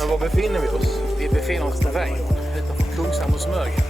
Men var befinner vi oss? Vi befinner oss på vägen utanför Kungshamn och Smögen.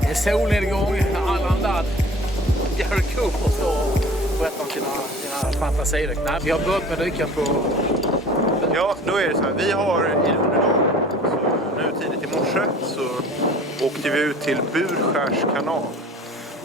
Det är solnedgång när alla ladd gör GoPro står och berättar om sina fantasidäck. Nej, vi har börjat med dyka på... Ja, då är det så här. Vi har i underdagen, så nu tidigt i morse, så åkte vi ut till Buskärs kanal.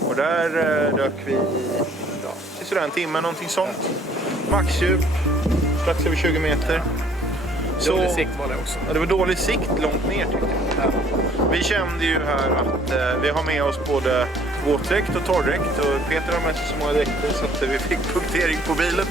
Och där dök vi i sådär en timme, någonting sånt. Maxdjup, strax över 20 meter. Dålig sikt var det också. Ja, det var dålig sikt långt ner tyckte jag. Ja. Vi kände ju här att vi har med oss både våtdräkt och torrdräkt. Och Peter har med sig så många dräkter så att vi fick punktering på bilen.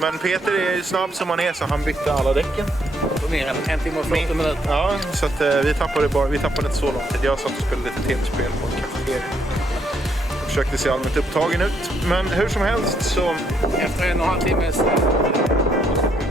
Men Peter är ju snabb som han är så han bytte alla däcken. På mer än 1 timme och 40 minuter. Ja, så att vi tappade inte så lång tid. Jag satt och spelade lite tv-spel på en kafeteria. Jag försökte se allmänt upptagen ut. Men hur som helst så... Efter 1,5 timmes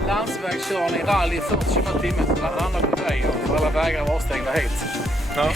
landsvägskörning, rally 40 km/timme så landade på vägen och alla vägar var avstängda hit. Ja.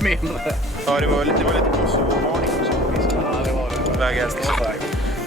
Mindre. Ja, det var lite Kosovo-varning och så. Ja, det var det. Vägar.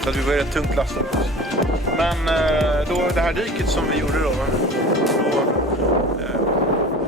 Så att vi var rätt tungt lastade på oss. Men då det här dyket som vi gjorde då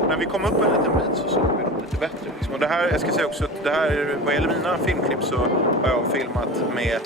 när vi kom upp en liten bit så såg vi lite bättre. Liksom. Och det här, jag ska säga också att det här, vad gäller mina filmklipp så har jag filmat med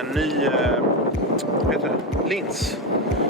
en ny lins.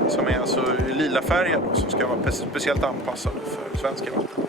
Som är alltså lila färgen som ska vara speciellt anpassad för svenska vatten.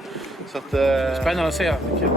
Så att, spännande att se vilken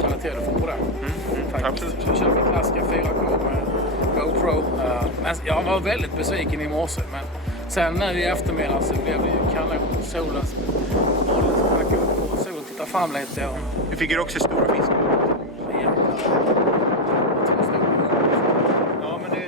kvalitet du får på det. Absolut. Jag köpte en klassiska 4K med GoPro. Men jag var väldigt besviken i morse. Men sen nu i eftermiddag så blev det ju kanon. Solen tittar fram lite. Och... Vi fick ju också stora fiskar. Ja, men det...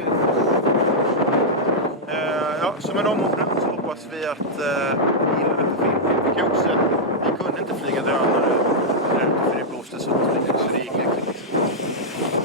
så med de orden så hoppas vi att ni gillar lite film. Vi kan också säga att vi kunde inte flyga drönare där ute för det blåste så det gick liksom.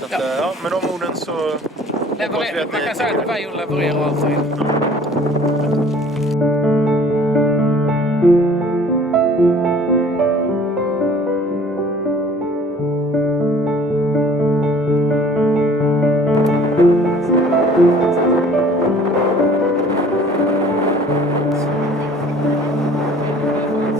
Så att, med de orden så hoppas vi att man kan säga att vägen levererar alltså.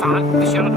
Fan, vi kör då.